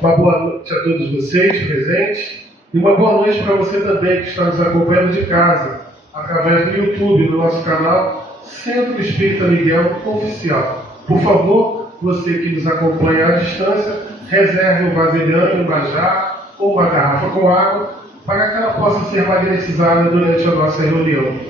Uma boa noite a todos vocês presentes e uma boa noite para você também que está nos acompanhando de casa, através do YouTube, do nosso canal Centro Espírita Miguel Oficial. Por favor, você que nos acompanha à distância, reserve um vasilhame, uma jarra ou uma garrafa com água para que ela possa ser magnetizada durante a nossa reunião.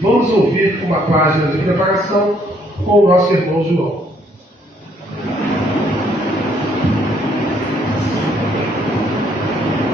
Vamos ouvir uma página de preparação com o nosso irmão João.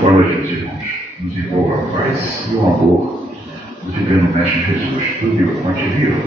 Boa noite, meus irmãos. Nos envolva a paz e o amor do Divino Mestre Jesus. Tudo de fonte viva.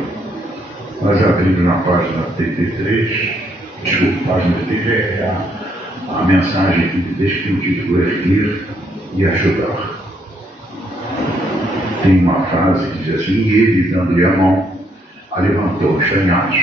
Nós abrimos na página 33, página 33 é a mensagem que deixa que o título é Erguer e Ajudar. Tem uma frase que diz assim: e ele, dando-lhe a mão, a levantou estranhados.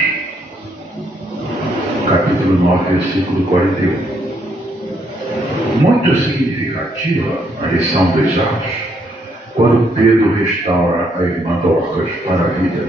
Capítulo 9, versículo 41. Muito significativa a lição dos Atos, quando Pedro restaura a irmã Dorcas para a vida.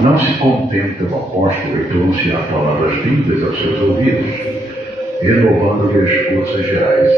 Não se contenta o apóstolo em pronunciar palavras lindas aos seus ouvidos, renovando-lhe as forças gerais.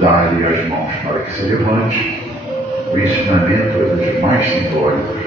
Dá-lhe as mãos para que se levante. O ensinamento é dos mais simbólicos.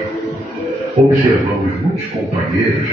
Observamos muitos companheiros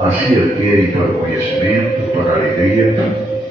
a se erguerem para o conhecimento, para a alegria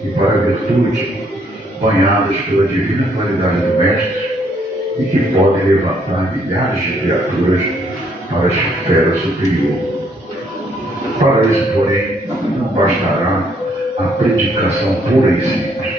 e para a virtude, banhados pela divina qualidade do Mestre e que podem levantar milhares de criaturas para a esfera superior. Para isso, porém, não bastará a predicação pura e simples.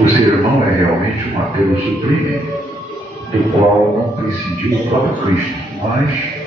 O sermão é realmente um apelo sublime, do qual não prescindiu o próprio Cristo, mas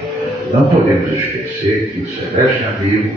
não podemos esquecer que o celeste amigo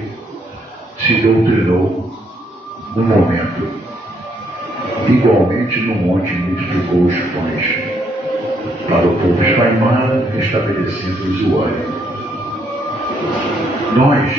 se doutrinou no momento. Igualmente no monte multiplicou os pães para o povo esfaimado, restabelecendo-lhes o ânimo. Nós,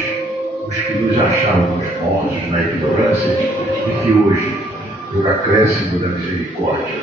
os que nos achávamos mortos na ignorância, e que hoje, por acréscimo da misericórdia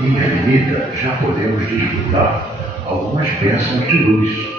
infinita, já podemos desfrutar algumas bênçãos de luz.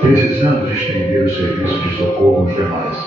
Precisamos estender o serviço de socorro aos demais.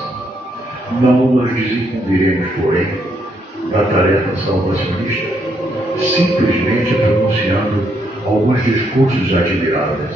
Não nos desincumbiremos, porém, da tarefa salvacionista, simplesmente pronunciando alguns discursos admiráveis.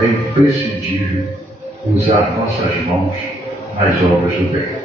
É imprescindível usar nossas mãos nas obras do bem.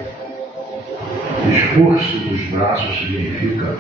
Esforço dos braços significa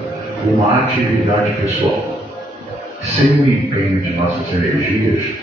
uma atividade pessoal. Sem o empenho de nossas energias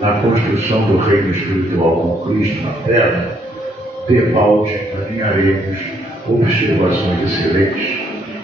na construção do reino espiritual com Cristo na terra, debalde alinharemos observações excelentes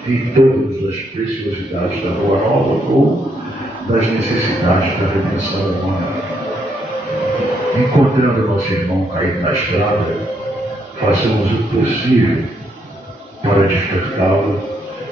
em todas as preciosidades da boa nova ou das necessidades da redenção humana. Encontrando nosso irmão caído na estrada, façamos o possível para despertá-lo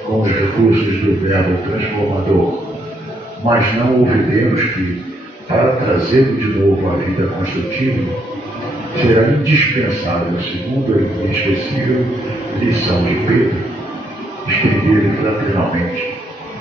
com os recursos do verbo transformador, mas não olvidemos que, para trazê-lo de novo à vida construtiva, será indispensável, segundo a inesquecível lição de Pedro, estender fraternalmente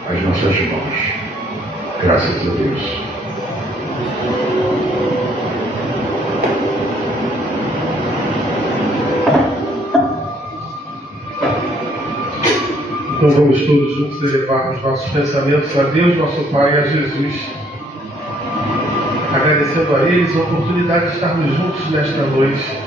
as nossas mãos. Graças a Deus. Então vamos todos juntos elevar os nossos pensamentos a Deus, nosso Pai, e a Jesus, agradecendo a eles a oportunidade de estarmos juntos nesta noite,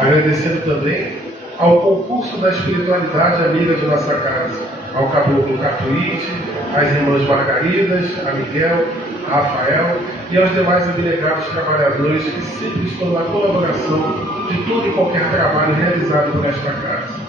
agradecendo também ao concurso da espiritualidade amiga de nossa casa, ao Caboclo Catuíte, às irmãs Margaridas, a Miguel, a Rafael e aos demais abnegados trabalhadores que sempre estão na colaboração de todo e qualquer trabalho realizado por esta casa.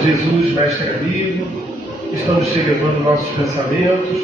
Jesus, Mestre amigo, estamos te elevando nossos pensamentos,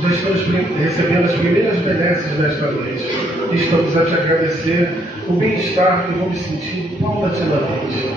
já estamos recebendo as primeiras benesses desta noite e estamos a te agradecer o bem-estar que vamos sentindo paulatinamente.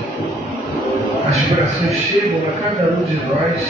As vibrações chegam a cada um de nós,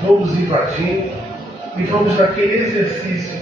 vamos invadindo e vamos naquele exercício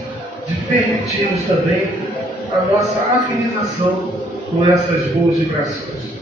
de permitirmos também a nossa afinização com essas boas vibrações,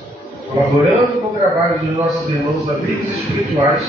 colaborando com o trabalho dos nossos irmãos amigos espirituais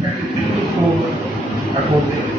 para que tudo corra a contento.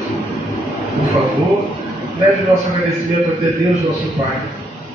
Por favor, leve o nosso agradecimento até Deus, nosso Pai,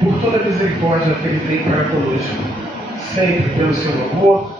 por toda a misericórdia que Ele tem para conosco. sempre pelo seu amor,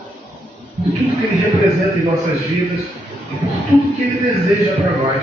por tudo que Ele representa em nossas vidas e por tudo que Ele deseja para nós.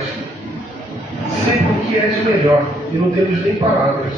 Sempre o que é de melhor, e não temos nem palavras,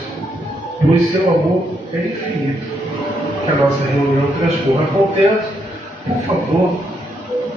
pois seu amor é infinito. Que a nossa reunião transcorra contento. Por favor,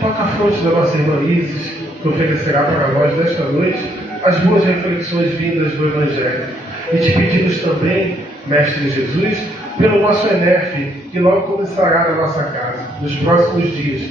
toca a fronte da nossa irmã Isis, que oferecerá para nós nesta noite as boas reflexões vindas do Evangelho. E te pedimos também, Mestre Jesus, pelo nosso ENERF, que logo começará na nossa casa, nos próximos dias,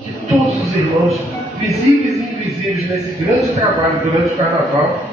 que todos os irmãos, visíveis e invisíveis nesse grande trabalho durante o Carnaval,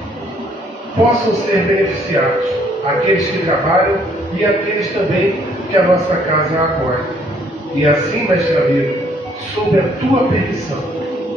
possam ser beneficiados, aqueles que trabalham e aqueles também que a nossa casa acolhe. E assim, Mestre amigo, sob a tua permissão,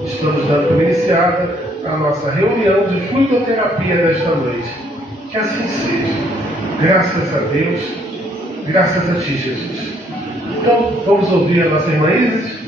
estamos dando por iniciada a nossa reunião de fluidoterapia desta noite. Que assim seja. Graças a Deus, graças a ti, Jesus. Então, vamos ouvir a nossa irmã Isis?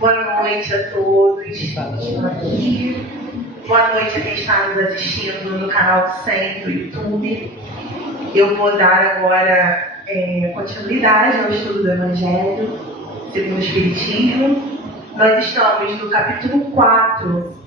Boa noite a todos que estão aqui. Boa noite a quem está nos assistindo no canal do SEM do YouTube. Eu vou dar agora continuidade ao estudo do Evangelho segundo o Espiritismo. Nós estamos no capítulo 4.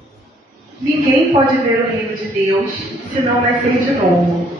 Ninguém pode ver o reino de Deus se não nascer de novo.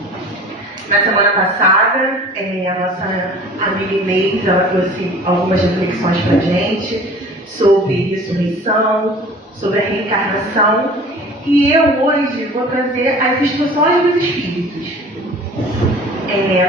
Na semana passada, a nossa amiga Inês, ela trouxe algumas reflexões para a gente sobre ressurreição, sobre a reencarnação. E eu hoje vou trazer as instruções dos Espíritos.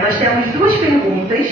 Nós temos duas perguntas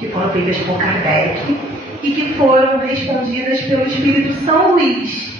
que foram feitas por Kardec e que foram respondidas pelo Espírito São Luís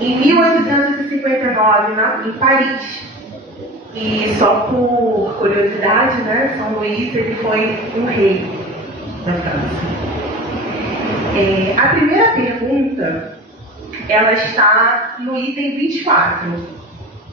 em 1859, em Paris. E só por curiosidade, né, São Luís ele foi um rei da França. A primeira pergunta, ela está no item 24,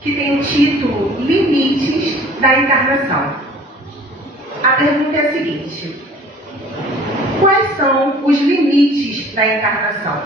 que tem o título Limites da Encarnação. A pergunta é a seguinte: quais são os limites da encarnação?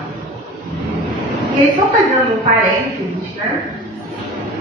E aí, só fazendo um parênteses, né?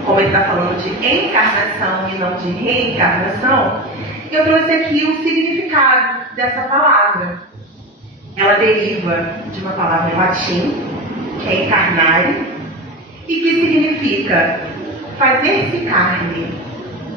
Como ele está falando de encarnação e não de reencarnação, eu trouxe aqui o significado dessa palavra. Ela deriva de uma palavra em latim, que é encarnare, e que significa fazer-se carne,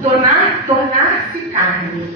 tornar-se carne,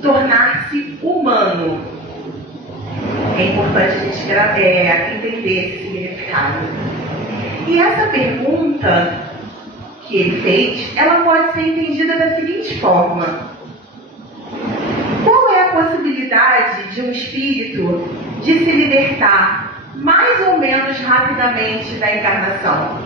tornar-se humano. É importante a gente entender esse significado. E essa pergunta que ele fez, ela pode ser entendida da seguinte forma: qual é a possibilidade de um espírito de se libertar mais ou menos rapidamente da encarnação?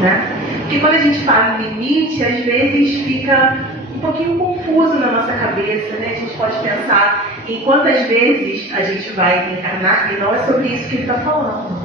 Né? Porque quando a gente fala em limite, às vezes fica um pouquinho confuso na nossa cabeça, né? A gente pode pensar em quantas vezes a gente vai encarnar, e não é sobre isso que ele está falando.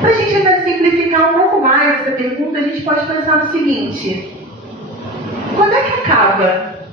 Para a gente ainda simplificar um pouco mais essa pergunta, a gente pode pensar no seguinte: quando é que acaba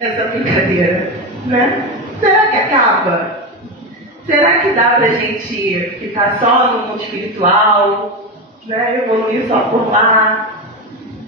essa brincadeira? Né? Será que acaba? Será que dá para a gente ficar só no mundo espiritual, né? Evoluir só por lá?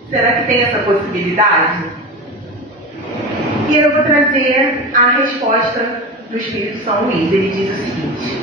Será que tem essa possibilidade? E eu vou trazer a resposta do Espírito São Luís. Ele diz o seguinte: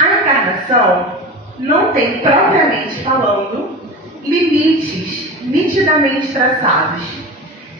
a encarnação não tem, propriamente falando, limites nitidamente traçados,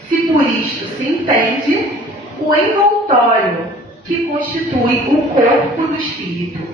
se por isto se entende o envoltório que constitui o corpo do espírito,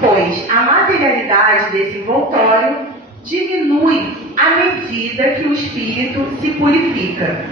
pois a materialidade desse envoltório diminui à medida que o espírito se purifica.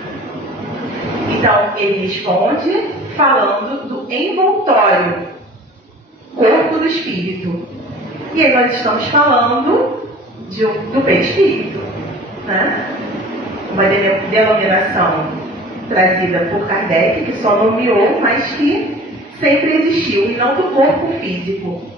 Então, ele responde falando do envoltório, corpo do espírito. E aí nós estamos falando do perispírito, né? Uma denominação trazida por Kardec, que só nomeou, mas que sempre existiu, e não do corpo físico.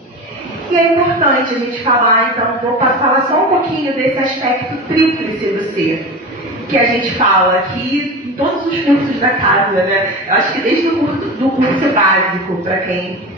E é importante a gente falar, então, vou falar só um pouquinho desse aspecto tríplice do ser, que a gente fala aqui em todos os cursos da casa, né? Eu acho que desde o curso básico, para quem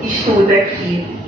estuda aqui.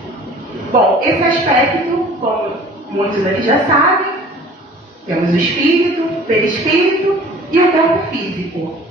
Bom, esse aspecto, como muitos aqui já sabem, temos o espírito, o perispírito e o corpo físico.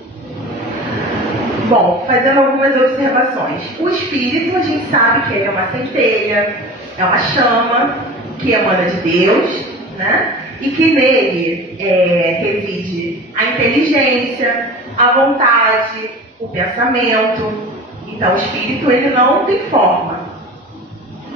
Bom, fazendo algumas observações. O espírito, a gente sabe que ele é uma centelha, é uma chama que emana de Deus, né? E que nele reside a inteligência, a vontade, o pensamento. Então, o espírito, ele não tem forma.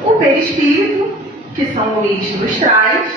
O perispírito, que São Luís nos traz,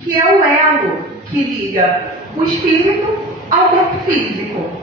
que é o elo que liga o espírito ao corpo físico.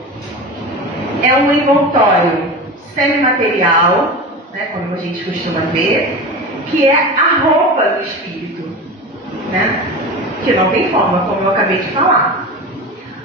É um envoltório semimaterial, né, como a gente costuma ver, que é a roupa do espírito, né, que não tem forma, como eu acabei de falar.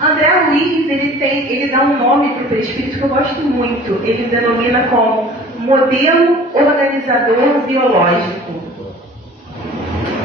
André Luiz, ele dá um nome para o perispírito que eu gosto muito. Ele denomina como modelo organizador biológico.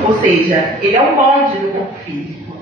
Ou seja, ele é o molde do corpo físico.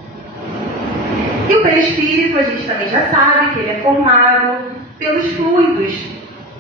E o perispírito, a gente também já sabe que ele é formado pelos fluidos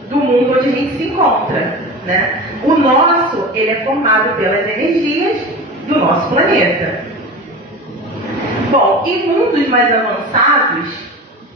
do mundo onde a gente se encontra, né? O nosso, ele é formado pelas energias do nosso planeta. Bom, em mundos mais avançados,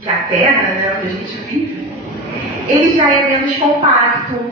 que a Terra, né, onde a gente vive, ele já é menos compacto,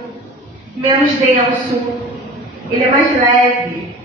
menos denso, ele é mais leve,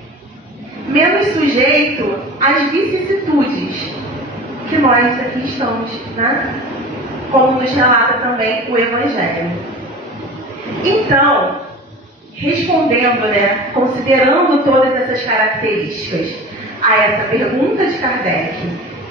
menos sujeito às vicissitudes que nós aqui estamos, né? Como nos relata também o Evangelho. Então, respondendo, né, considerando todas essas características a essa pergunta de Kardec,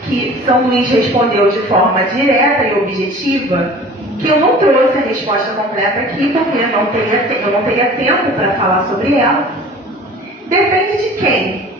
que São Luís respondeu de forma direta e objetiva, que eu não trouxe a resposta completa aqui, porque eu não teria tempo para falar sobre ela. Depende de quem,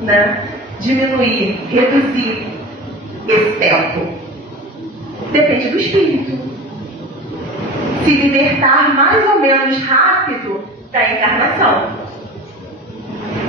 né, diminuir, reduzir esse tempo. Depende do espírito. Se libertar mais ou menos rápido da encarnação.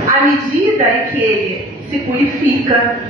À medida em que ele se purifica,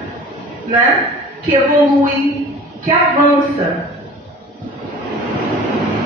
né, que evolui, que avança.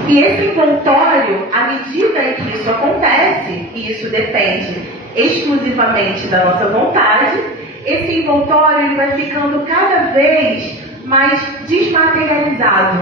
E esse envoltório, à medida em que isso acontece, e isso depende exclusivamente da nossa vontade, esse envoltório ele vai ficando cada vez mais desmaterializado.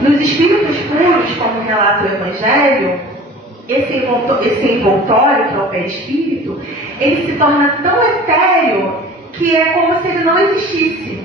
Nos espíritos puros, como relata o Evangelho, esse envoltório, que é o perispírito, ele se torna tão etéreo que é como se ele não existisse.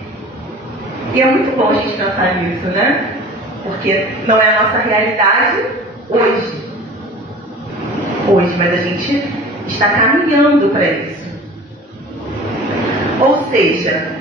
E é muito bom a gente pensar nisso, né? Porque não é a nossa realidade hoje. Mas a gente está caminhando para isso. Ou seja,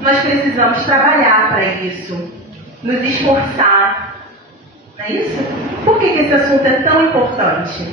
nós precisamos trabalhar para isso, nos esforçar. Não é isso? Por que esse assunto é tão importante?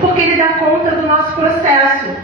Porque ele dá conta do nosso processo.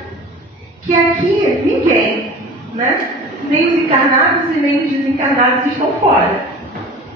Que aqui ninguém, né? Nem os encarnados e nem os desencarnados estão fora.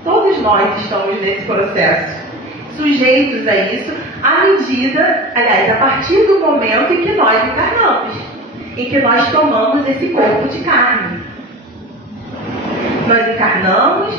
Todos nós estamos nesse processo, sujeitos a isso, à medida, aliás, a partir do momento em que nós encarnamos, em que nós tomamos esse corpo de carne. Nós encarnamos,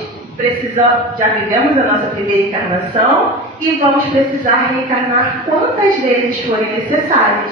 já vivemos a nossa primeira encarnação e vamos precisar reencarnar quantas vezes forem necessárias,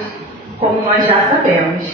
como nós já sabemos.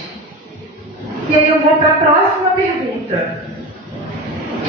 E aí eu vou para a próxima pergunta,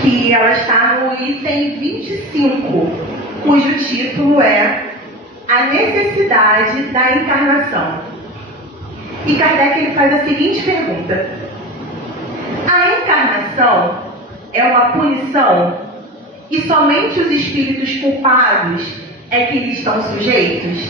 que ela está no item 25, cujo título é A Necessidade da Encarnação. E Kardec ele faz a seguinte pergunta: a encarnação é uma punição e somente os espíritos culpados é que lhes estão sujeitos?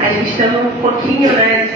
A gente tendo um pouquinho, né,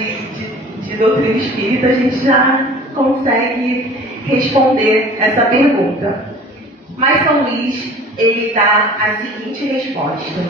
de doutrina espírita, a gente já consegue responder essa pergunta. Mas São Luís, ele dá a seguinte resposta: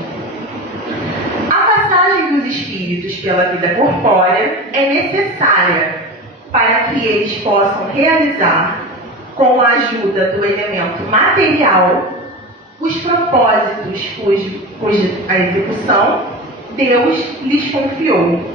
a passagem dos espíritos pela vida corpórea é necessária para que eles possam realizar, com a ajuda do elemento material, os propósitos cuja a execução Deus lhes confiou.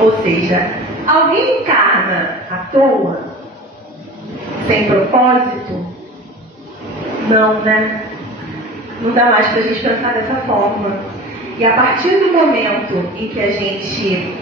Ou seja, alguém encarna à toa, sem propósito? Não, né? Não dá mais para a gente pensar dessa forma. E a partir do momento em que a gente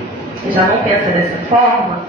já não pensa dessa forma,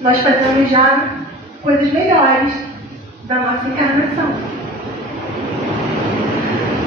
nós fazemos já coisas melhores da nossa encarnação.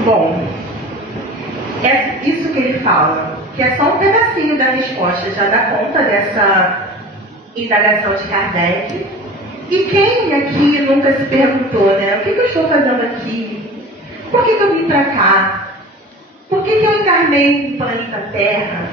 Bom, é isso que ele fala, que é só um pedacinho da resposta, já dá conta dessa indagação de Kardec. E quem aqui nunca se perguntou, né? O que eu estou fazendo aqui? Por que eu vim para cá? Por que eu encarnei no planeta Terra?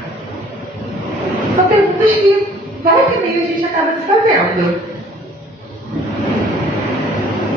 São perguntas que volta e meia a gente acaba se fazendo.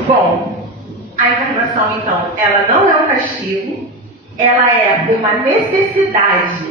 Bom, a encarnação, então, ela não é um castigo, ela é uma necessidade.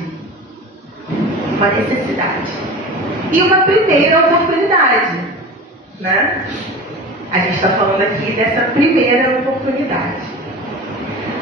Uma necessidade. E uma primeira oportunidade, né? A gente está falando aqui dessa primeira oportunidade.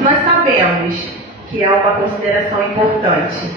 Nós sabemos que é uma consideração importante,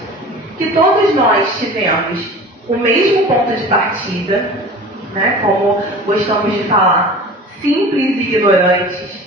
que todos nós tivemos o mesmo ponto de partida, né? Como gostamos de falar, simples e ignorantes,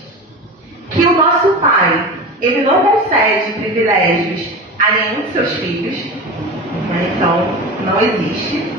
que o nosso Pai, ele não concede privilégios a nenhum de seus filhos, né? Então não existe,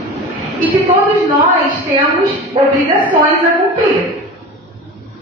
e que todos nós temos obrigações a cumprir,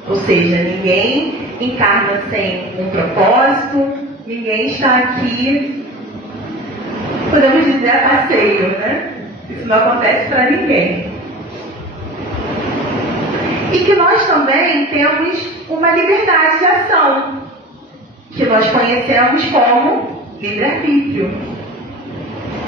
ou seja, ninguém encarna sem um propósito, ninguém está aqui, podemos dizer, a passeio, né? Isso não acontece para ninguém. E que nós também temos uma liberdade de ação, que nós conhecemos como livre-arbítrio,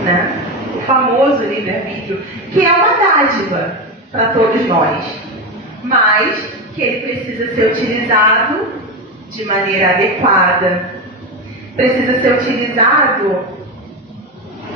né? O famoso livre-arbítrio, que é uma dádiva para todos nós, mas que ele precisa ser utilizado de maneira adequada, precisa ser utilizado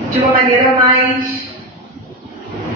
de uma maneira mais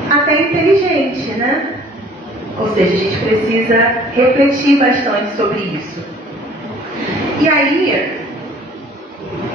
até inteligente, né? Ou seja, a gente precisa refletir bastante sobre isso. E aí,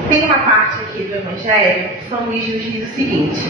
tem uma parte aqui do Evangelho que São Luís nos diz o seguinte: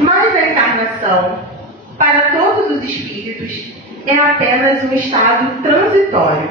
mas a encarnação, para todos os espíritos, é apenas um estado transitório.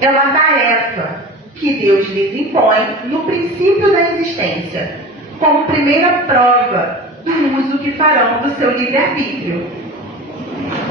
É uma tarefa que Deus lhes impõe no princípio da existência, como primeira prova do uso que farão do seu livre-arbítrio.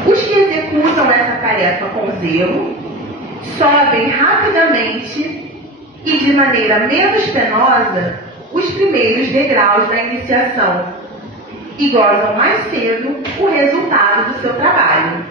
Os que executam essa tarefa com zelo sobem rapidamente e de maneira menos penosa os primeiros degraus da iniciação e gozam mais cedo o resultado do seu trabalho.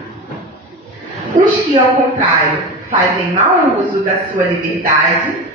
Os que, ao contrário, fazem mau uso da sua liberdade,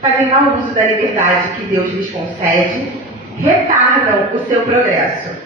fazem mau uso da liberdade que Deus lhes concede, retardam o seu progresso.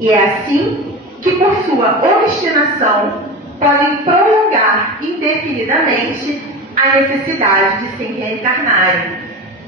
E é assim que, por sua obstinação, podem prolongar indefinidamente a necessidade de se reencarnarem.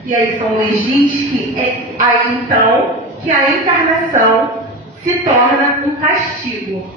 E aí São Luís diz que é aí então que a encarnação se torna um castigo.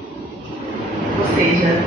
Ou seja,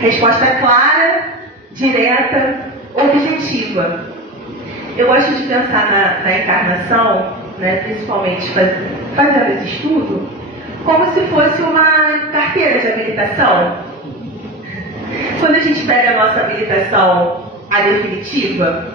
resposta clara, direta, objetiva. Eu gosto de pensar na encarnação, né, principalmente fazendo esse estudo, como se fosse uma carteira de habilitação. Quando a gente pega a nossa habilitação, a definitiva,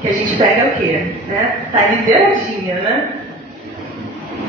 que a gente pega o quê? Né? Tá ali zeradinha, né?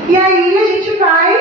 E aí a gente vai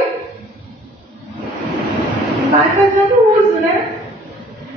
fazendo uso, né?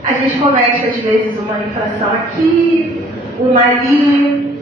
A gente comete, às vezes, uma infração aqui, uma ali,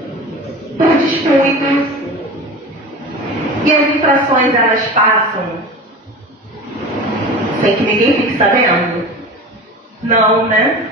por descuido. E as infrações, elas passam sem que ninguém fique sabendo? Não, né?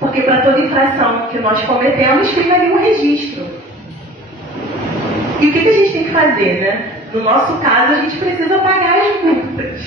Porque para toda infração que nós cometemos, fica ali um registro. E o que a gente tem que fazer, né? No nosso caso, a gente precisa pagar as multas.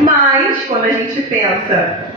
Mas, quando a gente pensa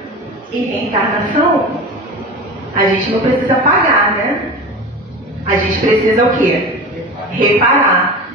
em reencarnação, a gente não precisa pagar, né? A gente precisa o quê? Reparar.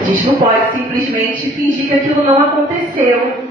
A gente não pode simplesmente fingir que aquilo não aconteceu,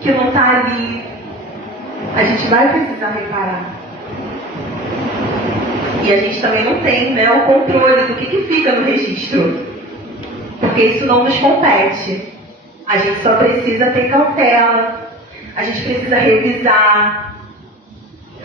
que não está ali. A gente vai precisar reparar. E a gente também não tem, né, o controle do que fica no registro, porque isso não nos compete. A gente só precisa ter cautela, a gente precisa revisar.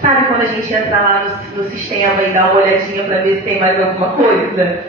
Sabe quando a gente entra lá no sistema e dá uma olhadinha para ver se tem mais alguma coisa?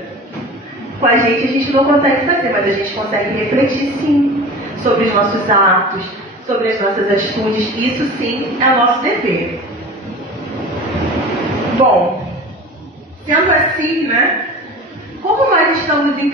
Com a gente não consegue fazer, mas a gente consegue refletir sim sobre os nossos atos, sobre as nossas atitudes. Isso sim é nosso dever.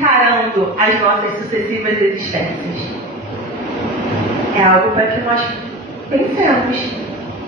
encarando as nossas sucessivas existências? É algo para que nós pensemos,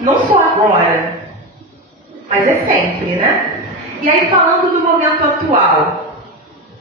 não só agora, mas é sempre, né? E aí, falando do momento atual,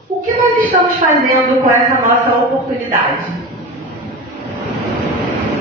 o que nós estamos fazendo com essa nossa oportunidade?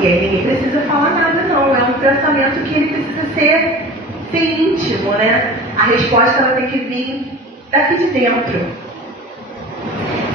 E aí ninguém precisa falar nada, não. É um pensamento que ele precisa ser íntimo, né? A resposta ela tem que vir daqui de dentro.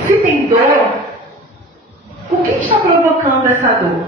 Se tem dor, o que está provocando essa dor?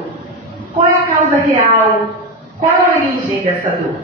Qual é a causa real? Qual é a origem dessa dor?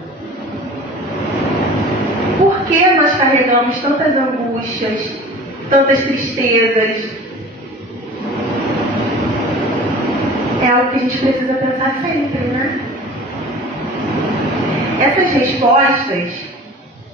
Por que nós carregamos tantas angústias, tantas tristezas? É algo que a gente precisa pensar sempre, né? Essas respostas,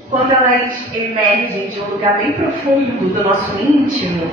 quando elas emergem de um lugar bem profundo do nosso íntimo,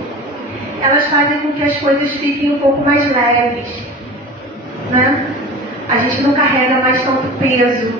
elas fazem com que as coisas fiquem um pouco mais leves, né? A gente não carrega mais tanto peso,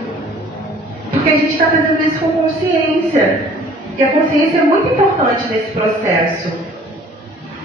porque a gente está fazendo isso com consciência. E a consciência é muito importante nesse processo.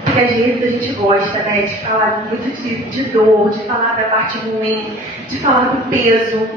Porque às vezes a gente gosta, né, de falar muito de dor, de falar da parte ruim, de falar do peso,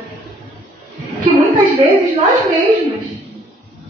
que muitas vezes nós mesmos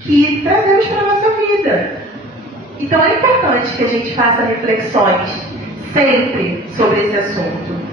que trazemos para a nossa vida. Então é importante que a gente faça reflexões sempre sobre esse assunto.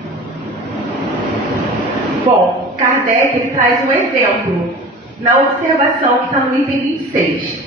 Bom, Kardec ele traz um exemplo na observação que está no item 26.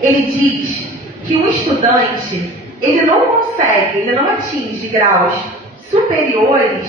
Ele diz que o estudante ele não atinge graus superiores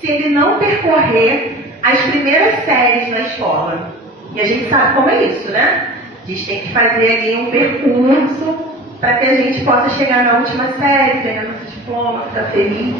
se ele não percorrer as primeiras séries na escola. E a gente sabe como é isso, né? A gente tem que fazer ali um percurso para que a gente possa chegar na última série, ganhar nosso diploma, ficar feliz.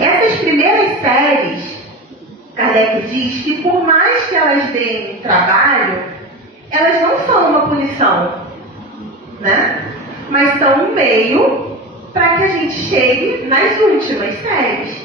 Essas primeiras séries, Kardec diz que por mais que elas deem trabalho, elas não são uma punição, né? Mas são um meio para que a gente chegue nas últimas séries.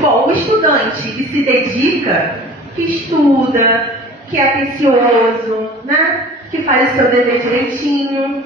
Bom, o estudante que se dedica, que estuda, que é atencioso, né? Que faz o seu dever direitinho,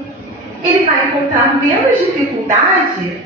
ele vai encontrar menos dificuldade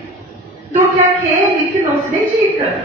do que aquele que não se dedica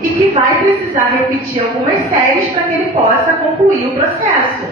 e que vai precisar repetir algumas séries para que ele possa concluir o processo.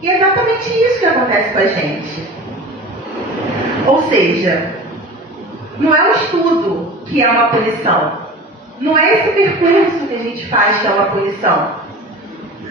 E é exatamente isso que acontece com a gente. Ou seja, não é o estudo que é uma punição, não é esse percurso que a gente faz que é uma punição,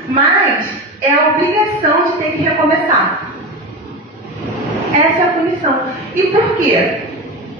mas é a obrigação de ter que recomeçar. Essa é a punição. E por quê?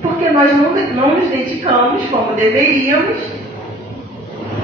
Porque nós não nos dedicamos como deveríamos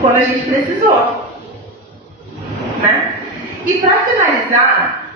quando a gente precisou, né? E para finalizar,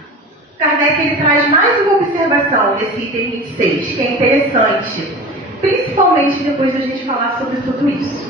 Kardec ele traz mais uma observação nesse item 26, que é interessante, principalmente depois da gente falar sobre tudo isso.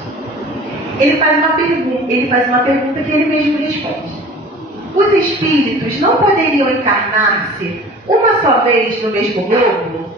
Ele faz uma pergunta que ele mesmo responde. Os espíritos não poderiam encarnar-se uma só vez no mesmo globo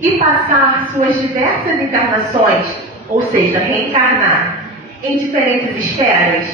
e passar suas diversas encarnações, ou seja, reencarnar, em diferentes esferas?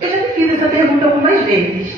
Eu já me fiz essa pergunta algumas vezes.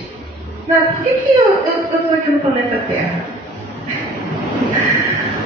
Por que eu estou aqui no planeta Terra?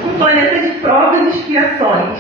Um planeta de provas e expiações.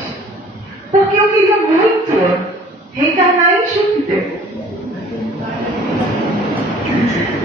Porque eu queria muito reencarnar em Júpiter.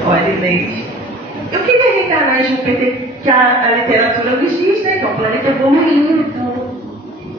Olha, Inês. Eu queria reencarnar em Júpiter, que a literatura nos diz, né? Que é um planeta evoluído,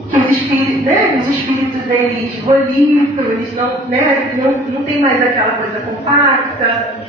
que os espíritos eles volitam, eles não tem mais aquela coisa compacta.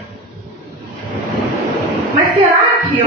Mas será que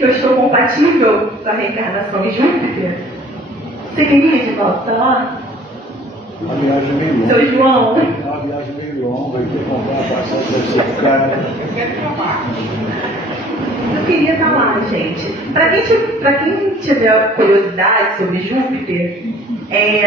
eu estou compatível com a reencarnação em Júpiter? Você queria de volta lá? Uma viagem meio longa. Seu João? Uma viagem meio longa, vai ter que comprar uma passagem para ser cara. Eu queria estar lá, gente. Para quem tiver curiosidade sobre Júpiter,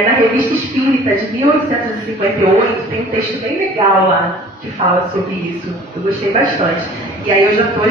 na Revista Espírita de 1858 tem um texto bem legal lá que fala sobre isso. Eu gostei bastante. E aí eu já estou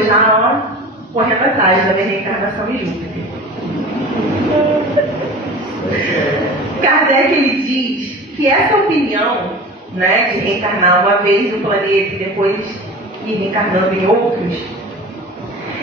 correndo atrás da minha reencarnação em Júpiter. Kardec ele diz que essa opinião, né, de reencarnar uma vez no planeta e depois ir reencarnando em outros,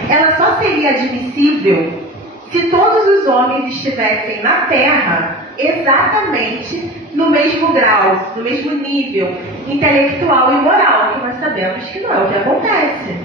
ela só seria admissível se todos os homens estivessem na Terra exatamente no mesmo grau, no mesmo nível intelectual e moral, que nós sabemos que não é o que acontece,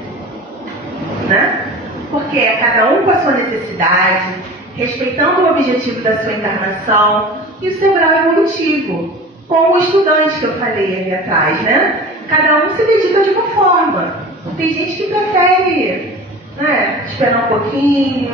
né? Porque é cada um com a sua necessidade, respeitando o objetivo da sua encarnação e o seu grau evolutivo, como o estudante que eu falei ali atrás, né? Cada um se dedica de uma forma. Tem gente que prefere, né, esperar um pouquinho.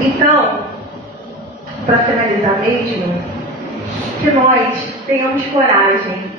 Então, para finalizar mesmo, que nós tenhamos coragem,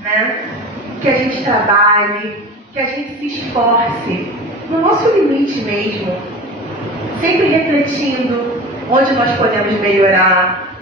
né? Que a gente trabalhe, que a gente se esforce, no nosso limite mesmo, sempre refletindo onde nós podemos melhorar,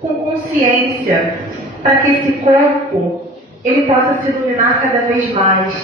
com consciência, para que esse corpo ele possa se iluminar cada vez mais,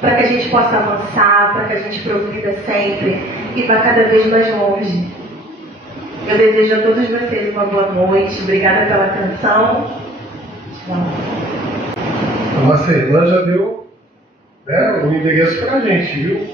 para que a gente possa avançar, para que a gente progrida sempre e vá cada vez mais longe. Eu desejo a todos vocês uma boa noite. Obrigada pela atenção. Tchau. A nossa irmã já deu, né, o endereço para a gente, viu?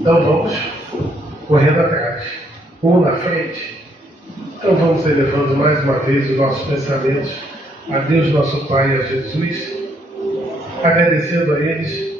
Então vamos correndo atrás. Um na frente. Então vamos elevando mais uma vez os nossos pensamentos a Deus nosso Pai e a Jesus, agradecendo a eles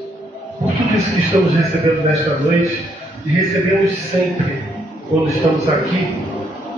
por tudo isso que estamos recebendo nesta noite e recebemos sempre quando estamos aqui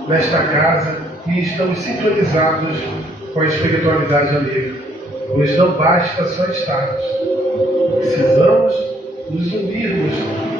nesta casa e estamos sintonizados com a espiritualidade amiga. Pois não basta só estarmos, precisamos nos unirmos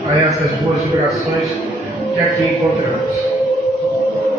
a essas boas vibrações que aqui encontramos.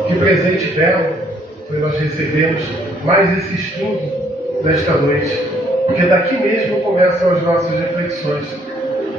Que presente belo foi nós recebemos mais esse estudo nesta noite, porque daqui mesmo começam as nossas reflexões.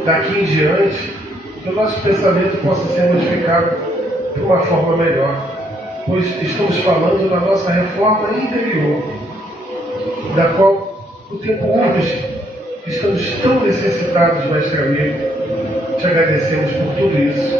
Daqui em diante, que o nosso pensamento possa ser modificado de uma forma melhor, pois estamos falando da nossa reforma interior, da qual o tempo urge. Estamos tão necessitados, mestre amigo. Te agradecemos por tudo isso.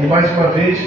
E mais uma vez,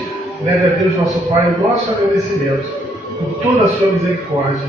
leve a Deus nosso Pai o nosso agradecimento por toda a sua misericórdia,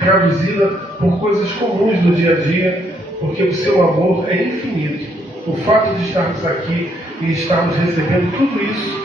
traduzida por coisas comuns do dia a dia, porque o seu amor é infinito. O fato de estarmos aqui e estarmos recebendo tudo isso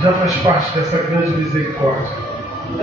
já faz parte dessa grande misericórdia.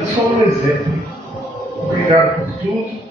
É só um exemplo. Obrigado por tudo.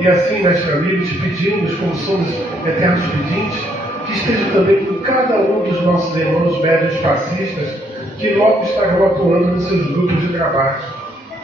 E assim, mestre amigo, te pedimos, como somos eternos pedintes, que esteja também com cada um dos nossos irmãos médios passistas que logo estarão atuando nos seus grupos de trabalho.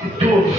Que todos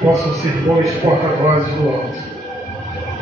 possam ser bons porta-vozes do alto.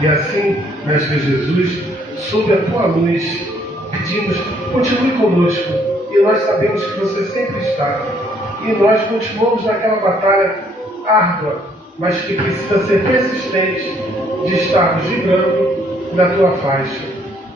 E assim, mestre Jesus, sob a tua luz, pedimos, continue conosco. E nós sabemos que você sempre está. E nós continuamos naquela batalha árdua, mas que precisa ser persistente, de estarmos vibrando na tua faixa.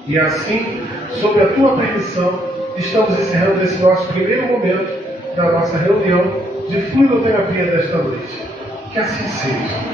E assim, sob a tua permissão, estamos encerrando esse nosso primeiro momento da nossa reunião de fluidoterapia desta noite. Que assim seja.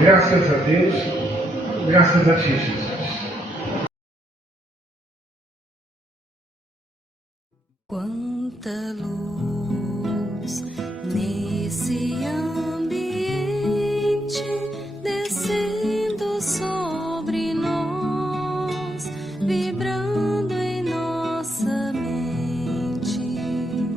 Graças a Deus, graças a ti, Jesus. Quanta luz